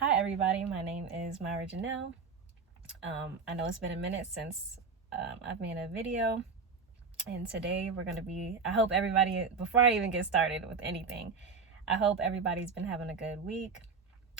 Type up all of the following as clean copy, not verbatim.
Hi everybody, my name is Myra Janelle. I know it's been a minute since I've made a video, and today we're going to I hope everybody, before I even get started with anything, I hope everybody's been having a good week,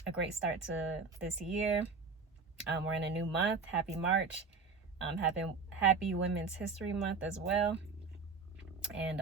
a great start to this year. We're in a new month. Happy March. Happy Women's History Month as well. And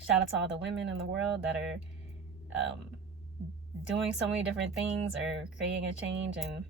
shout out to all the women in the world that are doing so many different things or creating a change, and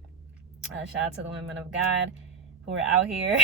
shout out to the women of God who are out here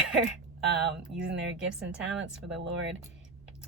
using their gifts and talents for the Lord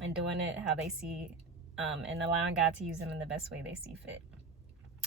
and doing it how they see, and allowing God to use them in the best way they see fit.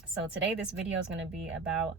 So today this video is going to be about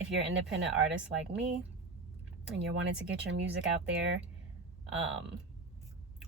if you're an independent artist like me and you're wanting to get your music out there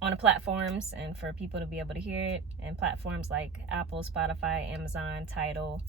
on the platforms and for people to be able to hear it, and platforms like Apple, Spotify, Amazon, Tidal,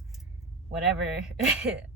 whatever,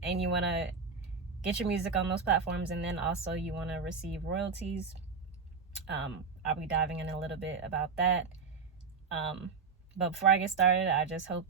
and you want to get your music on those platforms, and then also you want to receive royalties. I'll be diving in a little bit about that. But before I get started, I just hope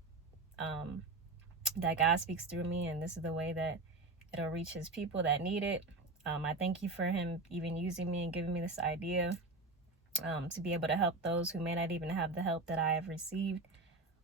that God speaks through me, and this is the way that it'll reach his people that need it. I thank you for him even using me and giving me this idea to be able to help those who may not even have the help that I have received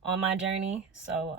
on my journey. So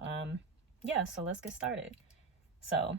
so let's get started. So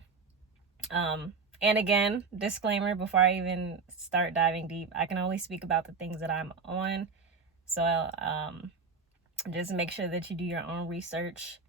and again, disclaimer before I even start diving deep, I can only speak about the things that I'm on. So just make sure that you do your own research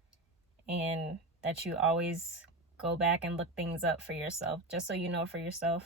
and that you always go back and look things up for yourself, just so you know for yourself.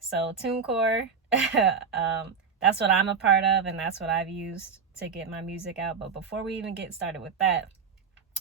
So Tunecore, that's what I'm a part of, and that's what I've used to get my music out. But before we even get started with that,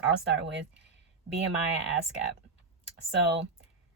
I'll start with BMI and Ascap. So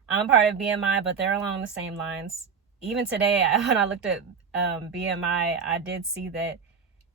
I'm a part of BMI, but they're along the same lines. Even today, when I looked at BMI, I did see that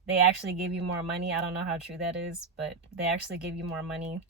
they actually give you more money. I don't know how true that is, but they actually give you more money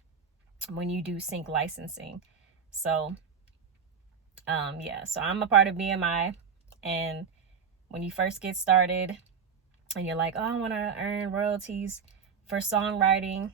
when you do sync licensing. So so I'm a part of BMI, and when you first get started and you're like, oh, I want to earn royalties for songwriting,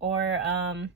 or and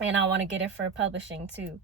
I want to get it for publishing too.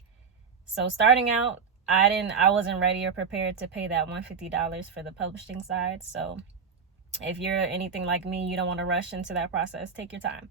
So starting out, I wasn't ready or prepared to pay that $150 for the publishing side. So if you're anything like me, you don't want to rush into that process. Take your time.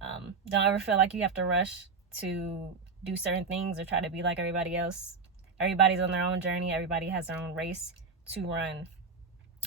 Don't ever feel like you have to rush to do certain things or try to be like everybody else. Everybody's on their own journey. Everybody has their own race to run,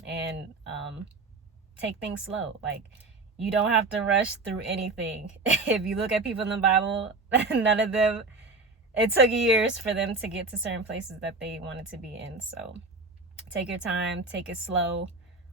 and take things slow. Like, you don't have to rush through anything. If you look at people in the Bible, none of them, it took years for them to get to certain places that they wanted to be in. So take your time, take it slow,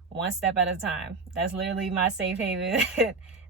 one step at a time. That's literally my safe haven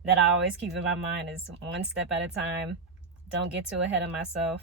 that I always keep in my mind, is one step at a time. Don't get too ahead of myself.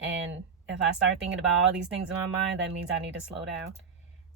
And if I start thinking about all these things in my mind, that means I need to slow down.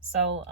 So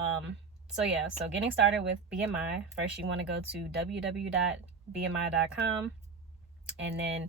getting started with BMI, first you want to go to www.bmi.com, and then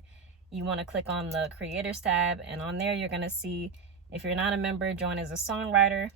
you want to click on the creators tab, and on there you're going to see, if you're not a member, join as a songwriter,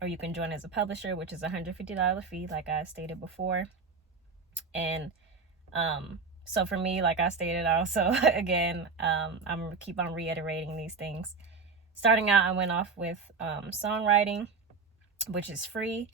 or you can join as a publisher, which is a $150 fee, like I stated before. And so for me, like I stated also, again, I'm going to keep on reiterating these things. Starting out, I went off with songwriting, which is free.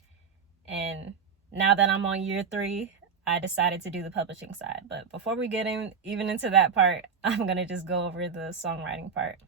And now that I'm on year 3, I decided to do the publishing side. But before we get even into that part, I'm going to just go over the songwriting part.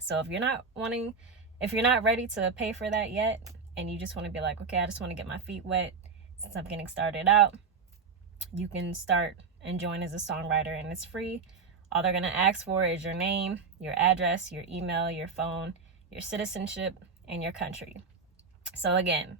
So if you're not ready to pay for that yet, and you just want to be like, okay, I just want to get my feet wet since I'm getting started out, you can start and join as a songwriter, and it's free. All they're going to ask for is your name, your address, your email, your phone, your citizenship, and your country. So again,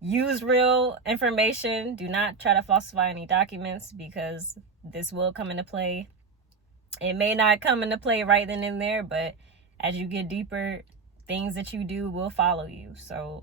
use real information. Do not try to falsify any documents, because this will come into play. It may not come into play right then and there, but as you get deeper, things that you do will follow you. So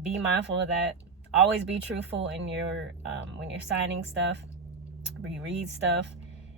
be mindful of that. Always be truthful in your when you're signing stuff, reread stuff,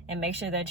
and make sure that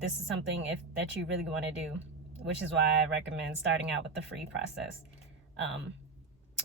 this is something that you really want to do, which is why I recommend starting out with the free process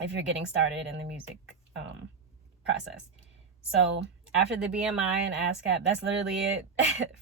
if you're getting started in the music process. So after the BMI and Ascap, that's literally it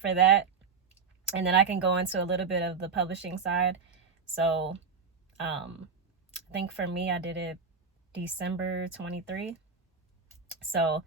for that. And then I can go into a little bit of the publishing side. So I think for me, I did it December 23. So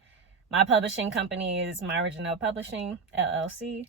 my publishing company is My Original Publishing, LLC.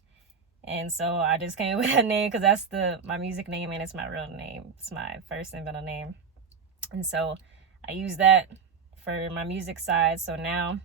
And so I just came with a name because that's my music name, and it's my real name. It's my first and middle name. And so I use that for my music side. So now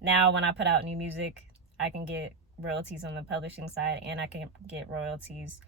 when I put out new music, I can get royalties on the publishing side, and I can get royalties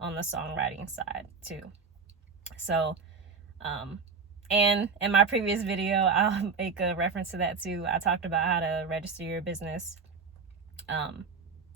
on the songwriting side too. So and in my previous video, I'll make a reference to that too. I talked about how to register your business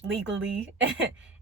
legally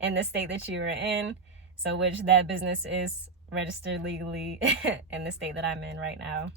in the state that you are in. So which that business is registered legally in the state that I'm in right now.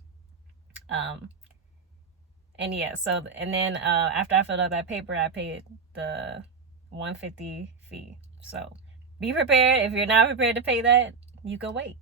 And yeah, so, and then after I filled out that paper, I paid the $150 fee. So be prepared. If you're not prepared to pay that, you can wait.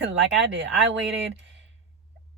Like I did. I waited.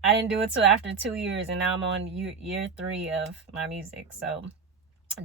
I didn't do it till after 2 years, and now I'm on year 3 of my music. So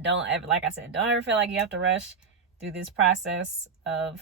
don't ever, like I said, don't ever feel like you have to rush through this process of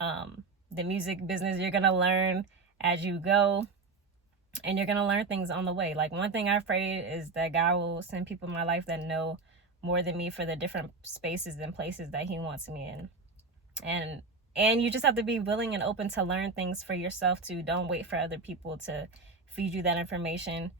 the music business. You're going to learn as you go, and you're going to learn things on the way. Like, one thing I've prayed is that God will send people in my life that know more than me for the different spaces and places that he wants me in. And you just have to be willing and open to learn things for yourself too. Don't wait for other people to feed you that information.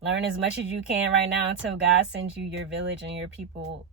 Learn as much as you can right now until God sends you your village and your people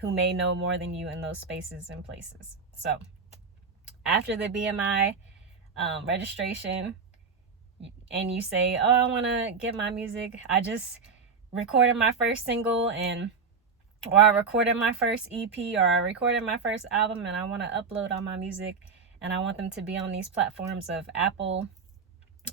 who may know more than you in those spaces and places. So after the BMI registration, and you say, oh, I want to get my music, I just recorded my first single, or I recorded my first EP, or I recorded my first album, and I want to upload all my music, and I want them to be on these platforms of Apple,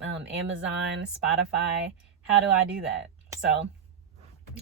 Amazon, Spotify. How do I do that? So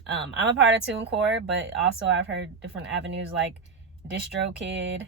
I'm a part of Tunecore, but also I've heard different avenues like DistroKid,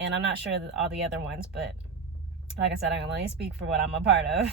and I'm not sure all the other ones, but like I said, I can only speak for what I'm a part of.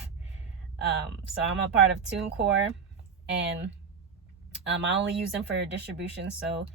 So I'm a part of Tunecore, and I only use them for distribution. So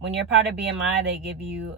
when you're part of BMI, they give you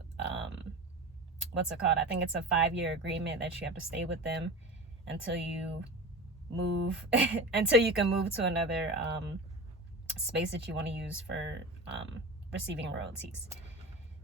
what's it called? I think it's a 5-year agreement that you have to stay with them until you move until you can move to another space that you want to use for receiving royalties.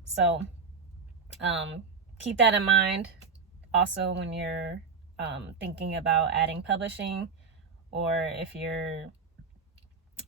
So keep that in mind also when you're thinking about adding publishing, or if you're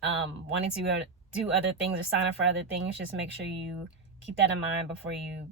wanting to do other things or sign up for other things. Just make sure you keep that in mind before you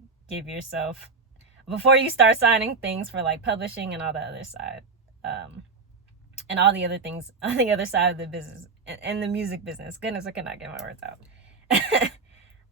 start signing things for like publishing and all the other side, and all the other things on the other side of the business and the music business. Goodness, I cannot get my words out.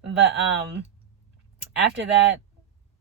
But after that,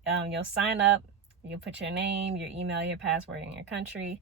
you'll sign up. You'll put your name, your email, your password, and your country,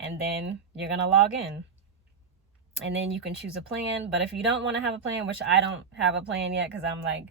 and then you're gonna log in. And then you can choose a plan. But if you don't want to have a plan, which I don't have a plan yet, because I'm like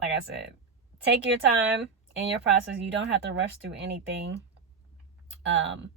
I said, take your time in your process. You don't have to rush through anything. And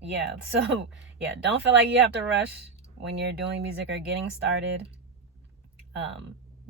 yeah, so yeah, don't feel like you have to rush when you're doing music or getting started,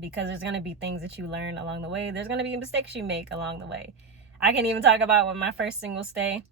because there's going to be things that you learn along the way. There's going to be mistakes you make along the way. I can even talk about when my first single, Stay,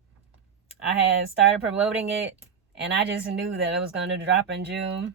I had started promoting it, and I just knew that it was going to drop in June,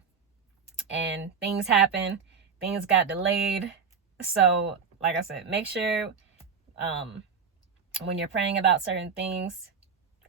and things happened. Things got delayed. So like I said, make sure when you're praying about certain things,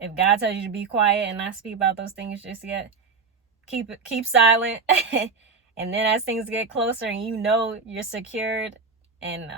if God tells you to be quiet and not speak about those things just yet, keep silent. And then as things get closer and you know you're secured and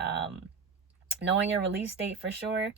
knowing your release date for sure,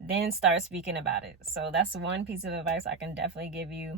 then start speaking about it. So that's one piece of advice I can definitely give you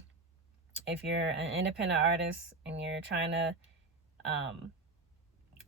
if you're an independent artist and you're trying to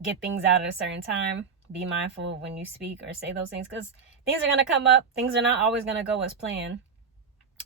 get things out at a certain time. Be mindful when you speak or say those things, because things are going to come up. Things are not always going to go as planned.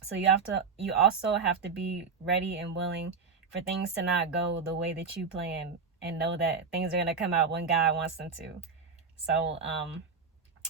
So you also have to be ready and willing for things to not go the way that you plan, and know that things are going to come out when God wants them to. So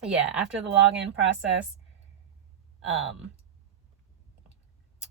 yeah, after the login process,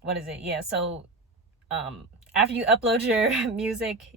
what is it? Yeah, so after you upload your music,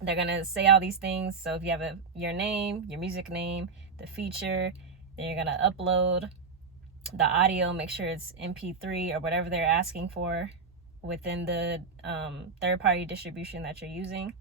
they're gonna say all these things. So if you have your name, your music name, the feature, then you're gonna upload the audio, make sure it's MP3 or whatever they're asking for within the third-party distribution that you're using.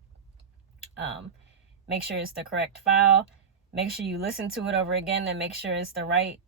Make sure it's the correct file. Make sure you listen to it over again and make sure it's the right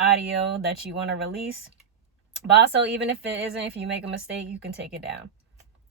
audio that you want to release. But also, even if it isn't, if you make a mistake, you can take it down.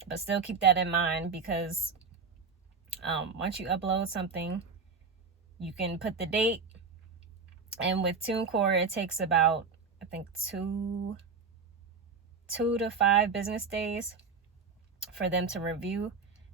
But still keep that in mind, because once you upload something, you can put the date. And with Tunecore, it takes about, I think, 2 to 5 business days for them to review.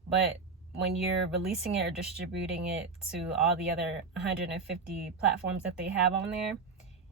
But when you're releasing it or distributing it to all the other 150 platforms that they have on there,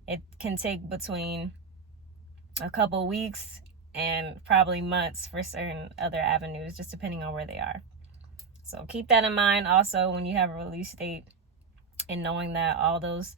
it can take between a couple weeks and probably months for certain other avenues, just depending on where they are. So keep that in mind also when you have a release date, and knowing that all those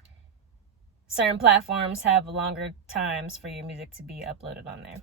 certain platforms have longer times for your music to be uploaded on there.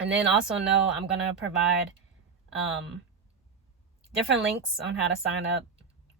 And then also know I'm going to provide different links on how to sign up,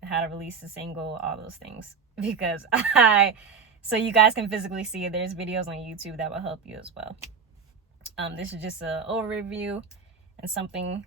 how to release a single, all those things, because so you guys can physically see it. There's videos on YouTube that will help you as well. This is just an overview and something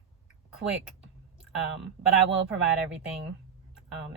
quick, but I will provide everything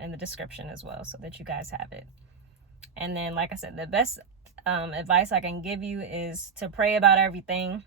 in the description as well, so that you guys have it. And then, like I said, the best advice I can give you is to pray about everything.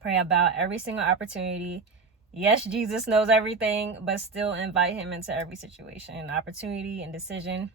Pray about every single opportunity. Yes, Jesus knows everything, but still invite him into every situation, opportunity, and decision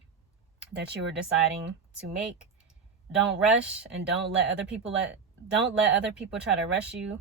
that you are deciding to make. Don't rush, and don't let other people try to rush you.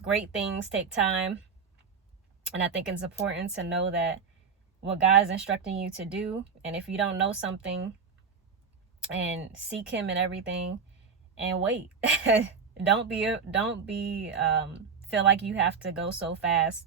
Great things take time, and I think it's important to know that what God is instructing you to do, and if you don't know something, and seek him in everything and wait. Don't be feel like you have to go so fast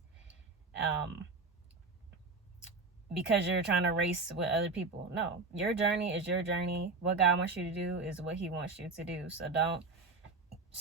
because you're trying to race with other people. No, your journey is your journey. What God wants you to do is what he wants you to do. So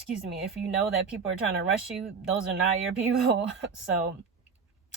if you know that people are trying to rush you, those are not your people. So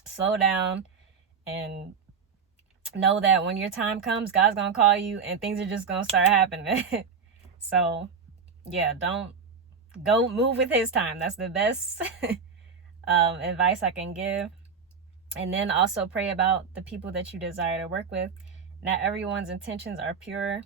slow down and know that when your time comes, God's gonna call you and things are just gonna start happening. So yeah, don't go, move with his time. That's the best advice I can give. And then also pray about the people that you desire to work with. Not everyone's intentions are pure,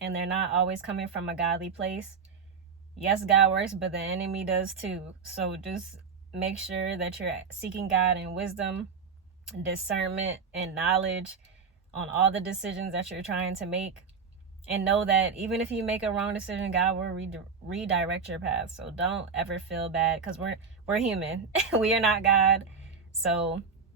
and they're not always coming from a godly place. Yes, God works, but the enemy does too. So just make sure that you're seeking God in wisdom, discernment, and knowledge on all the decisions that you're trying to make. And know that even if you make a wrong decision, God will redirect your path. So don't ever feel bad, because we're human. We are not God. So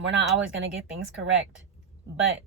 we're not always going to get things correct. But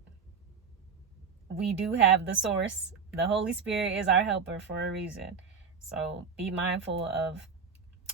we do have the source. The Holy Spirit is our helper for a reason. So be mindful of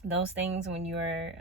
those things when you're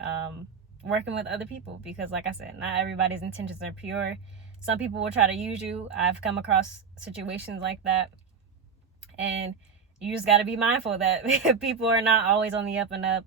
working with other people, because like I said, not everybody's intentions are pure. Some people will try to use you. I've come across situations like that. And you just got to be mindful that people are not always on the up and up,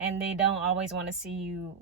and they don't always want to see you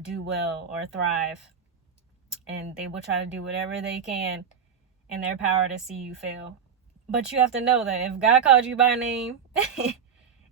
do well or thrive. And they will try to do whatever they can in their power to see you fail. But you have to know that if God called you by name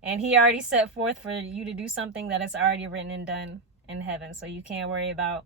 and he already set forth for you to do something, that it's already written and done in heaven. So you can't worry about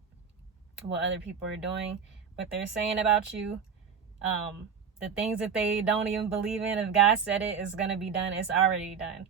what other people are doing, what they're saying about you, the things that they don't even believe in. If God said it, it's going to be done. It's already done.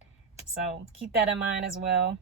So keep that in mind as well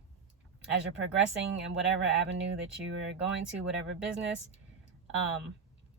as you're progressing in whatever avenue that you are going to, whatever business, and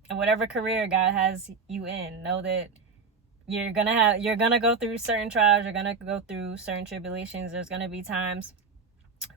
whatever career God has you in. Know that you're gonna go through certain trials, you're gonna go through certain tribulations. There's gonna be times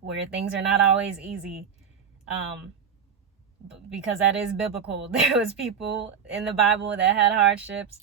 where things are not always easy, because that is biblical. There was people in the Bible that had hardships.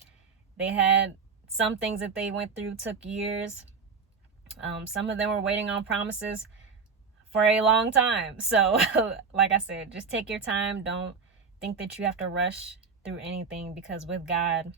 They had some things that they went through took years. Some of them were waiting on promises for a long time. So like I said, just take your time. Don't think that you have to rush through anything, because with God,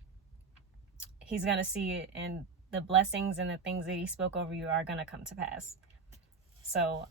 he's going to see it, and the blessings and the things that he spoke over you are going to come to pass. So,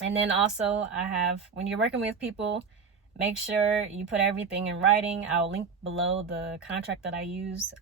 and then also I have, when you're working with people, make sure you put everything in writing. I'll link below the contract that I use.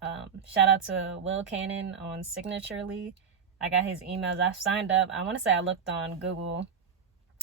Shout out to Will Cannon on Signaturely. I got his emails. I've signed up. I want to say I looked on Google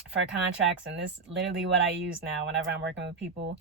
for contracts, and this is literally what I use now whenever I'm working with people.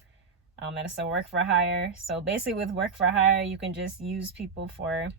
And it's a work for hire. So basically with work for hire, you can just use people for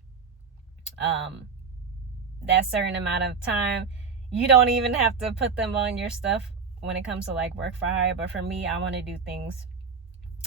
that certain amount of time. You don't even have to put them on your stuff when it comes to like work for hire. But for me, I want to do things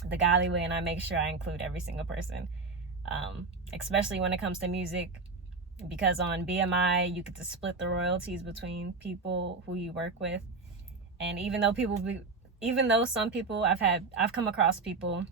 the godly way, and I make sure I include every single person, especially when it comes to music, because on BMI you get to split the royalties between people who you work with. And even though some people, I've come across people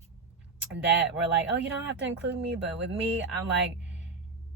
that were like, oh, you don't have to include me, but with me, I'm like,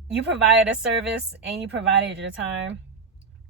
you provided a service and you provided your time,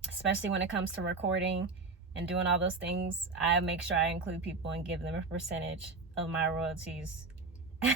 especially when it comes to recording and doing all those things. I make sure I include people and give them a percentage of my royalties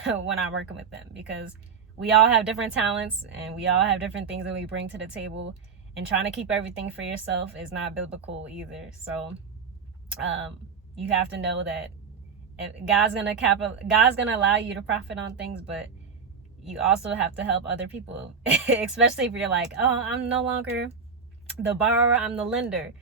when I'm working with them, because we all have different talents and we all have different things that we bring to the table, and trying to keep everything for yourself is not biblical either. So you have to know that God's gonna allow you to profit on things, but you also have to help other people, especially if you're like, oh, I'm no longer the borrower, I'm the lender.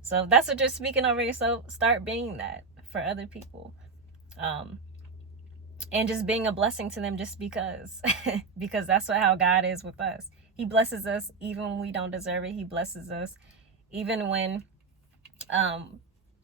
So if that's what you're speaking over yourself, start being that for other people, and just being a blessing to them, just because because that's how God is with us. He blesses us even when we don't deserve it. He blesses us even when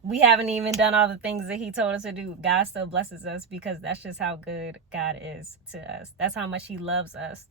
we haven't even done all the things that he told us to do. God still blesses us, because that's just how good God is to us. That's how much he loves us.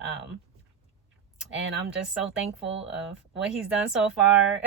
And I'm just so thankful of what he's done so far.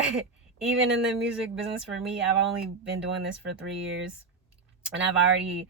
Even in the music business, for me, I've only been doing this for 3 years, and I've already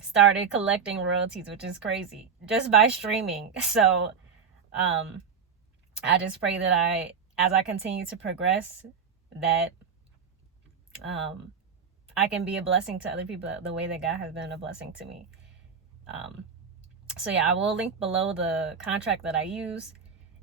started collecting royalties, which is crazy, just by streaming. So I just pray that as I continue to progress, that I can be a blessing to other people the way that God has been a blessing to me. So yeah, I will link below the contract that I use,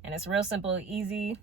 and it's real simple, easy.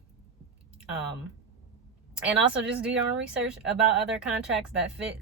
And also just do your own research about other contracts that fit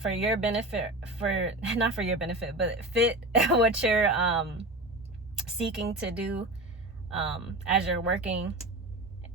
for your benefit, not for your benefit, but fit what you're seeking to do as you're working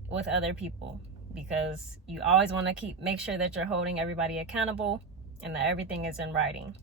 with other people, because you always want to make sure that you're holding everybody accountable and that everything is in writing.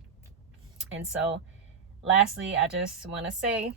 And so lastly, I just want to say,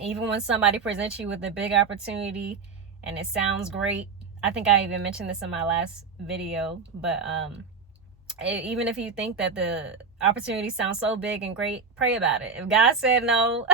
even when somebody presents you with a big opportunity and it sounds great, I think I even mentioned this in my last video, but even if you think that the opportunity sounds so big and great, pray about it. If God said no,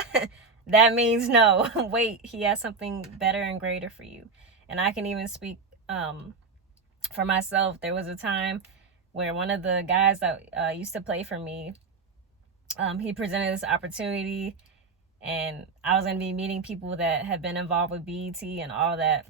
that means no. Wait, he has something better and greater for you. And I can even speak for myself. There was a time where one of the guys that used to play for me, he presented this opportunity, and I was going to be meeting people that have been involved with BET and all that.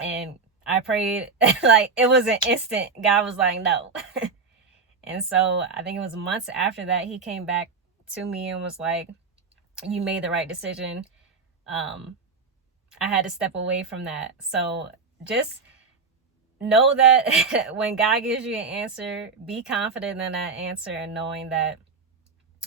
And I prayed, like, it was an instant. God was like, no. And so I think it was months after that, he came back to me and was like, you made the right decision. I had to step away from that. So just know that when God gives you an answer, be confident in that answer and knowing that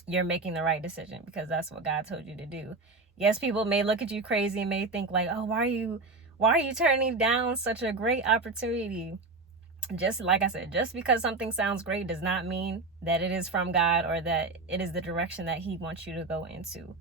you're making the right decision, because that's what God told you to do. Yes, people may look at you crazy and may think like, oh, why are you turning down such a great opportunity? Just like I said, just because something sounds great does not mean that it is from God or that it is the direction that he wants you to go into.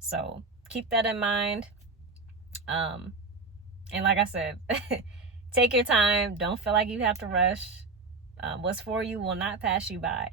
So keep that in mind. And like I said, take your time. Don't feel like you have to rush. What's for you will not pass you by.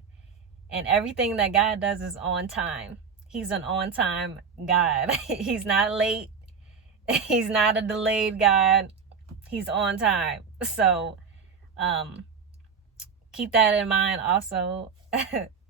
And everything that God does is on time. He's an on-time God. He's not late. He's not a delayed God. He's on time. So keep that in mind also,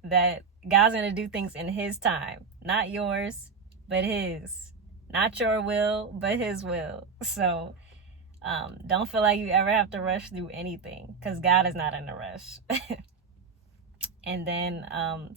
that God's going to do things in his time. Not yours, but his. Not your will, but his will. So don't feel like you ever have to rush through anything, because God is not in a rush. And then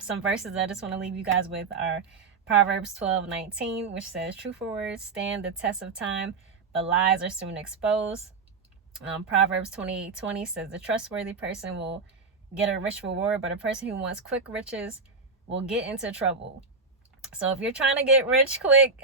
some verses I just want to leave you guys with are Proverbs 12:19, which says, truthful words stand the test of time, but lies are soon exposed. Proverbs 28:20 says the trustworthy person will get a rich reward, but a person who wants quick riches will get into trouble. So if you're trying to get rich quick,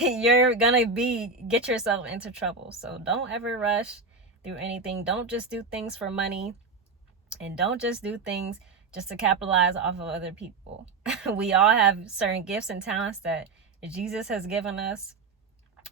you're gonna get yourself into trouble. So don't ever rush through anything. Don't just do things for money, and don't just do things just to capitalize off of other people. We all have certain gifts and talents that Jesus has given us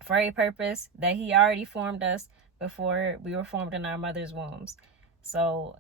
for a purpose, that he already formed us before we were formed in our mother's wombs. So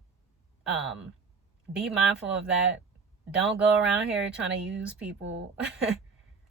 be mindful of that. Don't go around here trying to use people.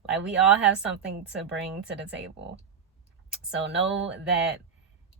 Like, we all have something to bring to the table. So know that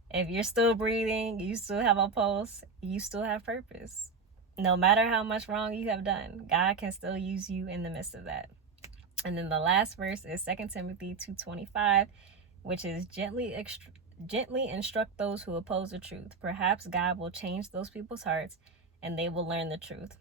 if you're still breathing, you still have a pulse, you still have purpose. No matter how much wrong you have done, God can still use you in the midst of that. And then the last verse is 2 Timothy 2:25, which is gently instruct those who oppose the truth. Perhaps God will change those people's hearts and they will learn the truth.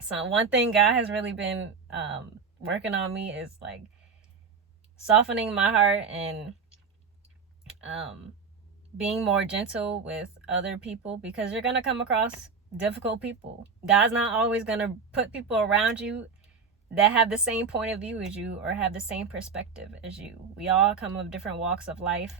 So one thing God has really been working on me is like softening my heart and being more gentle with other people, because you're going to come across difficult people. God's not always going to put people around you that have the same point of view as you or have the same perspective as you. We all come of different walks of life,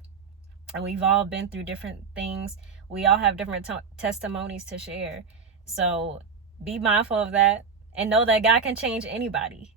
and we've all been through different things. We all have different testimonies to share. So be mindful of that and know that God can change anybody.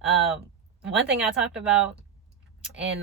One thing I talked about in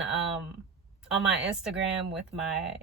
on my Instagram with my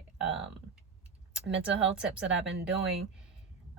mental health tips that I've been doing,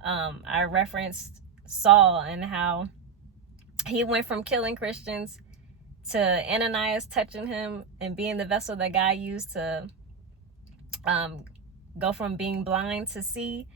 I referenced Saul and how he went from killing Christians to Ananias touching him and being the vessel that God used to go from being blind to see.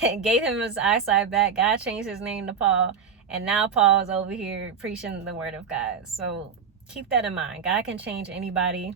Gave him his eyesight back. God changed his name to Paul, and now Paul is over here preaching the word of God. So keep that in mind. God can change anybody.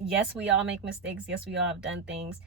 Yes, we all make mistakes. Yes, we all have done things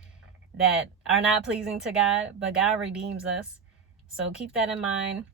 that are not pleasing to God, but God redeems us. So keep that in mind.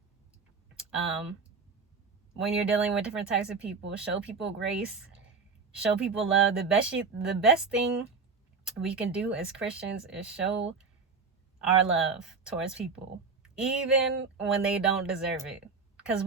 When you're dealing with different types of people, show people grace, show people love. The best thing we can do as Christians is show our love towards people, even when they don't deserve it. Because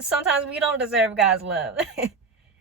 sometimes we don't deserve God's love.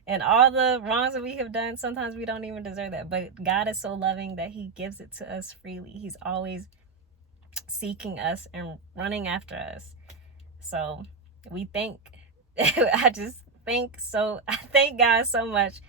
And all the wrongs that we have done, sometimes we don't even deserve that. But God is so loving that he gives it to us freely. He's always seeking us and running after us. So I thank God so much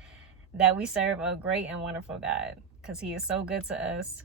that we serve a great and wonderful God, because he is so good to us,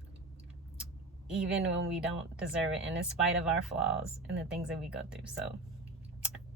even when we don't deserve it, and in spite of our flaws and the things that we go through. So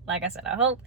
like I said, I hope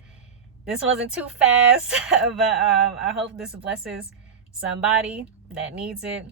this wasn't too fast, but I hope this blesses somebody that needs it,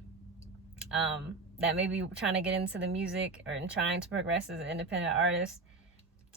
that may be trying to get into the music or trying to progress as an independent artist,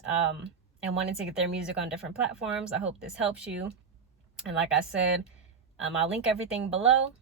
and wanting to get their music on different platforms. I hope this helps you. And like I said, I'll link everything below.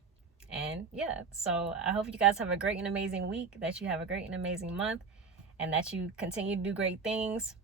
And yeah, so I hope you guys have a great and amazing week, that you have a great and amazing month, and that you continue to do great things.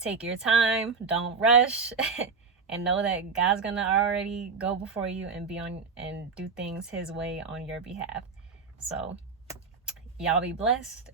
Take your time, don't rush, and know that God's gonna already go before you and do things his way on your behalf. So y'all be blessed.